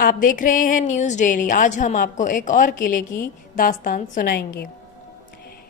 آپ دیکھ رہے ہیں نیوز ڈیلی۔ آج ہم آپ کو ایک اور قلعے کی داستان سنائیں گے۔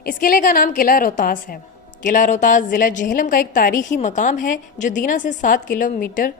اس قلعے کا نام قلعہ روہتاس ہے۔ قلعہ روہتاس ضلع جہلم کا ایک تاریخی مقام ہے جو دینا سے 7 کلومیٹر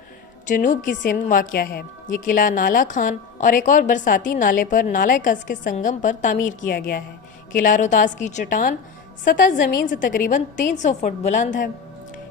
جنوب کی سمت واقع ہے۔ یہ قلعہ نالا خان اور ایک اور برساتی نالے پر نالہ کس کے سنگم پر تعمیر کیا گیا ہے۔ قلعہ روہتاس کی چٹان سطح زمین سے تقریباً 300 فٹ بلند ہے۔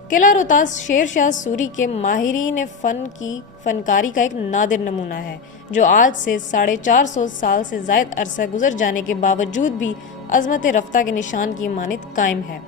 قلعہ روہتاس شیر شاہ سوری کے ماہرین فن کی فنکاری کا ایک نادر نمونہ ہے جو آج سے 450 سال سے زائد عرصہ گزر جانے کے باوجود بھی عظمت رفتہ کے نشان کی مانند قائم ہے۔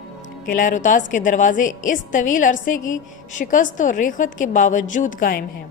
قلعہ روہتاس کے دروازے اس طویل عرصے کی شکست و ریخت کے باوجود قائم ہیں۔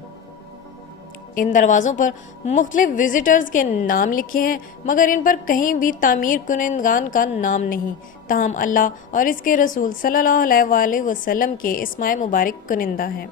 ان دروازوں پر مختلف وزٹرز کے نام لکھے ہیں مگر ان پر کہیں بھی تعمیر کنندگان کا نام نہیں، تاہم اللہ اور اس کے رسول صلی اللہ علیہ وآلہ وسلم کے اسماء مبارک کنندہ ہیں۔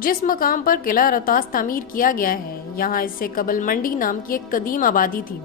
جس مقام پر قلعہ روہتاس تعمیر کیا گیا ہے یہاں اس سے قبل منڈی نام کی ایک قدیم آبادی تھی۔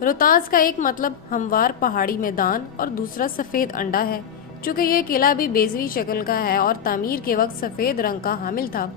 روہتاس کا ایک مطلب ہموار پہاڑی میدان اور دوسرا سفید انڈا ہے۔ چونکہ یہ قلعہ بھی بیضوی شکل کا ہے اور تعمیر کے وقت سفید رنگ کا حامل تھا،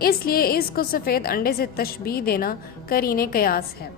اس لیے اس کو سفید انڈے سے تشبیہ دینا قرین قیاس ہے۔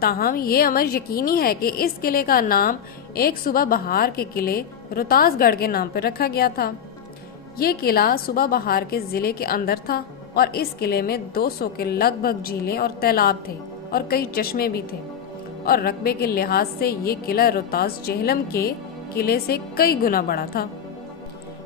تاہم یہ امر یقینی ہے کہ اس قلعے کا نام ایک صوبہ بہار کے قلعے روہتاس گڑھ کے نام پر رکھا گیا تھا۔ یہ قلعہ صوبہ بہار کے ضلع کے اندر تھا اور اس قلعے میں 200 کے لگ بھگ جھیلیں اور تالاب تھے اور کئی چشمے بھی تھے، اور رقبے کے لحاظ سے یہ قلعہ روہتاس جہلم کے قلعے سے کئی گنا بڑا تھا۔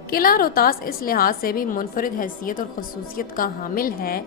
قلعہ روہتاس اس لحاظ سے بھی منفرد حیثیت اور خصوصیت کا حامل ہے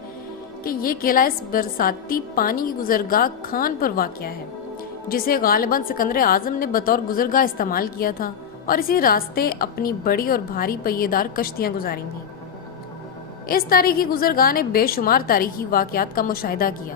کہ یہ قلعہ اس برساتی پانی کی گزرگاہ خان پر واقع ہے جسے غالباً سکندر اعظم نے بطور گزرگاہ استعمال کیا تھا، اور اسی راستے اپنی بڑی اور بھاری پہیے دار کشتیاں گزاری تھیں۔ اس تاریخی گزرگاہ نے بے شمار تاریخی واقعات کا مشاہدہ کیا۔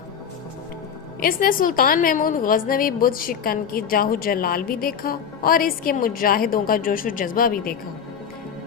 اس نے سلطان محمود غزنوی بدھ شکن کی جاہو جلال بھی دیکھا اور اس کے مجاہدوں کا جوش و جذبہ بھی دیکھا۔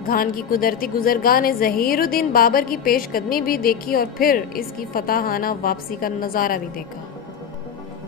گھان کی قدرتی گزرگاہ نے ظہیر الدین بابر کی پیش قدمی بھی دیکھی اور پھر اس کی فتحانہ واپسی کا نظارہ بھی دیکھا۔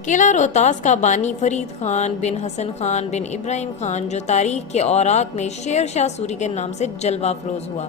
قلعہ روہتاس کا بانی فرید خان بن حسن خان بن ابراہیم خان جو تاریخ کے اوراق میں شیر شاہ سوری کے نام سے جلوہ افروز ہوا،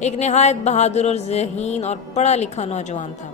ایک نہایت بہادر اور ذہین اور پڑھا لکھا نوجوان تھا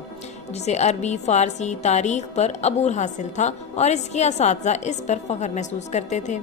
جسے عربی فارسی تاریخ پر عبور حاصل تھا اور اس کے اساتذہ اس پر فخر محسوس کرتے تھے۔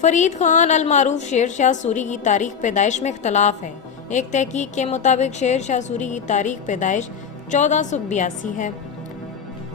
فرید خان المعروف شیر شاہ سوری کی تاریخ پیدائش میں اختلاف ہے۔ ایک تحقیق کے مطابق شیر شاہ سوری کی تاریخ پیدائش 1482 ہے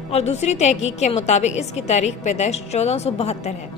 اور دوسری تحقیق کے مطابق اس کی تاریخ پیدائش 1472 ہے۔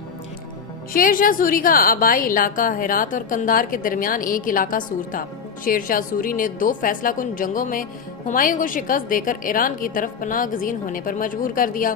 شیر شاہ سوری کا آبائی علاقہ ہرات اور قندھار کے درمیان ایک علاقہ سور تھا۔ شیر شاہ سوری نے 2 فیصلہ کن جنگوں میں ہمایوں کو شکست دے کر ایران کی طرف پناہ گزین ہونے پر مجبور کر دیا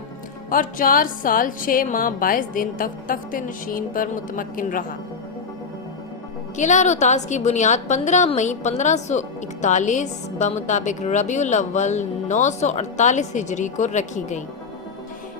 اور 4 سال 6 ماہ 22 دن تک تخت نشین پر متمکن رہا۔ قلعہ روہتاس کی بنیاد 15 مئی 1541 بمطابق ربیع الاول 948 ہجری کو رکھی گئی۔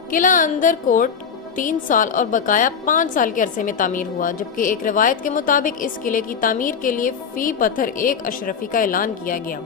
قلعہ اندر کوٹ 3 سال اور بقایا 5 سال کے عرصے میں تعمیر ہوا، جبکہ ایک روایت کے مطابق اس قلعے کی تعمیر کے لیے فی پتھر 1 اشرفی کا اعلان کیا گیا۔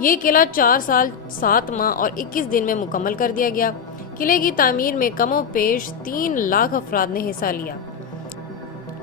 یہ قلعہ 4 سال 7 ماہ اور 21 دن میں مکمل کر دیا گیا۔ قلعے کی تعمیر میں کم و بیش 3 لاکھ افراد نے حصہ لیا۔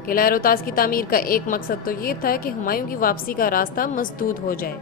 قلعہ روہتاس کی تعمیر کا ایک مقصد تو یہ تھا کہ ہمایوں کی واپسی کا راستہ مسدود ہو جائے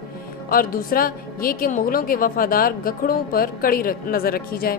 اور دوسرا یہ کہ مغلوں کے وفادار گکھڑوں پر کڑی نظر رکھی جائے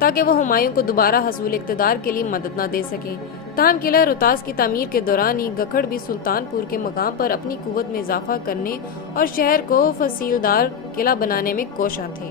تاکہ وہ ہمایوں کو دوبارہ حصول اقتدار کے لیے مدد نہ دے سکیں۔ تاہم قلعہ روہتاس کی تعمیر کے دوران ہی گکھڑ بھی سلطان پور کے مقام پر اپنی قوت میں اضافہ کرنے اور شہر کو فصیلدار قلعہ بنانے میں کوشاں تھے۔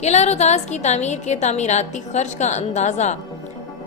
قلعہ روہتاس کی تعمیر کے تعمیراتی خرچ کا اندازہ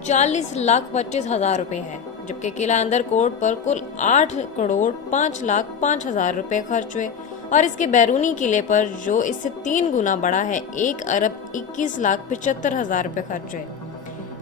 40,25,000 روپے ہے، جبکہ قلعہ اندر کوٹ پر کل 8,05,05,000 روپے خرچ ہوئے اور اس کے بیرونی قلعے پر جو اس سے 3 گنا بڑا ہے 1,21,75,000 روپے خرچ ہوئے،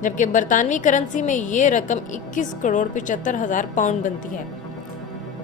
جبکہ برطانوی کرنسی میں یہ رقم 21,75,000 پاؤنڈ بنتی ہے۔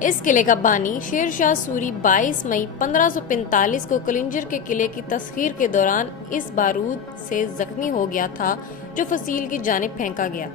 اس قلعے کا بانی شیر شاہ سوری 22 مئی 1545 کو کلنجر کے قلعے کی تسخیر کے دوران اس بارود سے زخمی ہو گیا تھا جو فصیل کی جانب پھینکا گیا،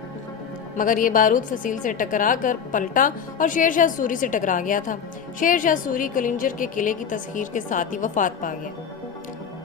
مگر یہ بارود فصیل سے ٹکرا کر پلٹا اور شیر شاہ سوری سے ٹکرا گیا تھا۔ شیر شاہ سوری کلنجر کے قلعے کی تسخیر کے ساتھ ہی وفات پا گیا۔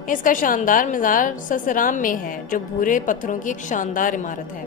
اس کا شاندار مزار سسرام میں ہے جو بھورے پتھروں کی ایک شاندار عمارت ہے۔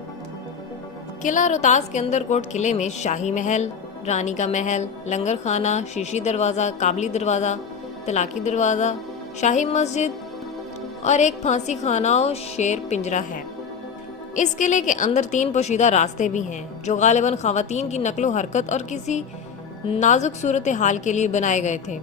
قلعہ روہتاس کے اندر کوٹ قلعے میں شاہی محل، رانی کا محل، لنگر خانہ، شیشی دروازہ، کابلی دروازہ، تلاکی دروازہ، شاہی مسجد، اور ایک پھانسی خانہ و شیر پنجرہ ہے۔ اس قلعے کے اندر 3 پوشیدہ راستے بھی ہیں جو غالباً خواتین کی نقل و حرکت اور کسی نازک صورتحال کے لیے بنائے گئے تھے۔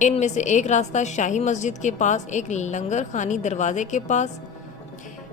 ان میں سے ایک راستہ شاہی مسجد کے پاس ایک لنگر خانی دروازے کے پاس،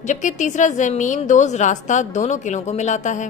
جبکہ تیسرا زمین دوز راستہ دونوں قلعوں کو ملاتا ہے۔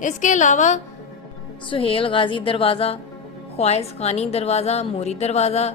اس کے علاوہ سہیل غازی دروازہ، خواص خانی دروازہ، موری دروازہ،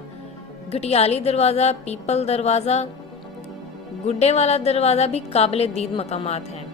گھٹیالی دروازہ، پیپل دروازہ، گڈے والا دروازہ بھی قابل دید مقامات ہیں۔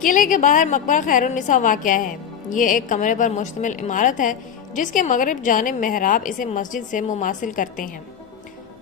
قلعے کے باہر مقبرہ خیر النساء واقع ہے۔ یہ ایک کمرے پر مشتمل عمارت ہے جس کے مغرب جانب محراب اسے مسجد سے مماثل کرتے ہیں۔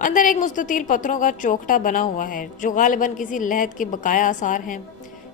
اندر ایک مستطیل پتھروں کا چوکھٹا بنا ہوا ہے جو غالباً کسی لحد کے بقایا آثار ہیں۔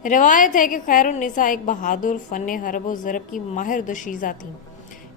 روایت ہے کہ خیر النساء ایک بہادر فن حرب و ضرب کی ماہر دوشیزہ تھیں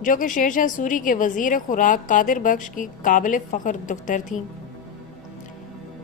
جو کہ شیر شاہ سوری کے وزیر خوراک قادر بخش کی قابل فخر دختر تھیں۔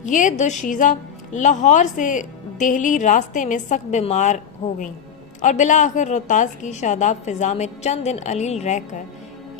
یہ دوشیزہ لاہور سے دہلی راستے میں سخت بیمار ہو گئیں اور بالآخر روہتاس کی شاداب فضا میں چند دن علیل رہ کر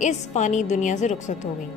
اس فانی دنیا سے رخصت ہو گئیں۔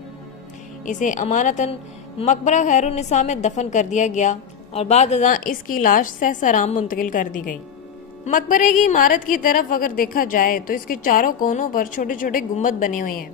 اسے امانتاً مقبرہ خیر النساء میں دفن کر دیا گیا اور بعد ازاں اس کی لاش سہسرام منتقل کر دی گئی۔ مقبرے کی عمارت کی طرف اگر دیکھا جائے تو اس کے چاروں کونوں پر چھوٹے چھوٹے گنبد بنے ہوئے ہیں۔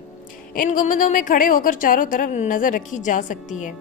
ان گنبدوں میں کھڑے ہو کر چاروں طرف نظر رکھی جا سکتی ہے۔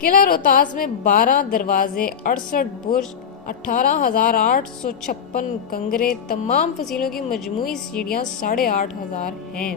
قلعہ روہتاس میں 12 دروازے، 68 برج، 18,856 کنگرے، تمام فصیلوں کی مجموعی سیڑھیاں 8,500 ہیں۔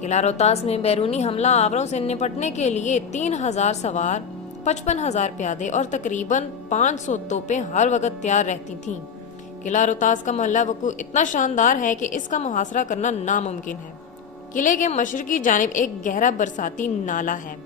قلعہ روہتاس میں بیرونی حملہ آوروں سے نپٹنے کے لیے 3,000 سوار، 55,000 پیادے اور تقریباً 500 توپیں ہر وقت تیار رہتی تھیں۔ قلعہ روہتاس کا محلہ وقوع اتنا شاندار ہے کہ اس کا محاصرہ کرنا ناممکن ہے۔ قلعے کے مشرقی جانب ایک گہرا برساتی نالہ ہے،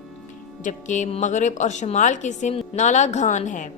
جبکہ مغرب اور شمال کی سمت نالہ گھان ہے۔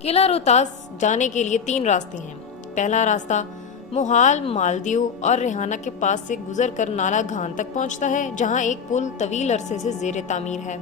قلعہ روہتاس جانے کے لیے 3 راستے ہیں۔ پہلا راستہ موہال، مالدیو اور ریحانہ کے پاس سے گزر کر نالہ گھان تک پہنچتا ہے جہاں ایک پل طویل عرصے سے زیر تعمیر ہے۔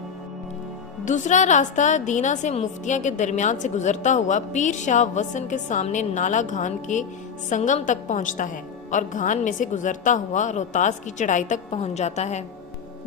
دوسرا راستہ دینا سے مفتیاں کے درمیان سے گزرتا ہوا پیر شاہ وسن کے سامنے نالہ گھان کے سنگم تک پہنچتا ہے اور گھان میں سے گزرتا ہوا روہتاس کی چڑھائی تک پہنچ جاتا ہے،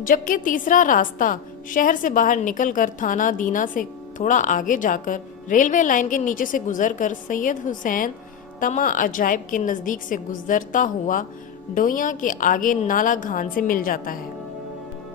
جبکہ تیسرا راستہ شہر سے باہر نکل کر تھانہ دینا سے تھوڑا آگے جا کر ریلوے لائن کے نیچے سے گزر کر سید حسین تمہ عجائب کے نزدیک سے گزرتا ہوا ڈوئیاں کے آگے نالہ گھان سے مل جاتا ہے۔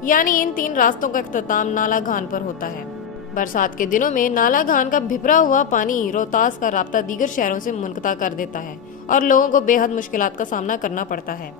یعنی ان 3 راستوں کا اختتام نالہ گھان پر ہوتا ہے۔ برسات کے دنوں میں نالہ گھان کا بھپرا ہوا پانی روہتاس کا رابطہ دیگر شہروں سے منقطع کر دیتا ہے اور لوگوں کو بے حد مشکلات کا سامنا کرنا پڑتا ہے۔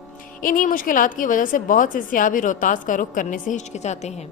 انہی مشکلات کی وجہ سے بہت سے سیاح بھی روہتاس کا رخ کرنے سے ہچکچاتے ہیں۔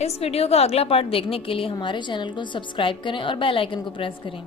اس ویڈیو کا اگلا پارٹ دیکھنے کے لیے ہمارے چینل کو سبسکرائب کریں اور بیل آئیکن کو پریس کریں۔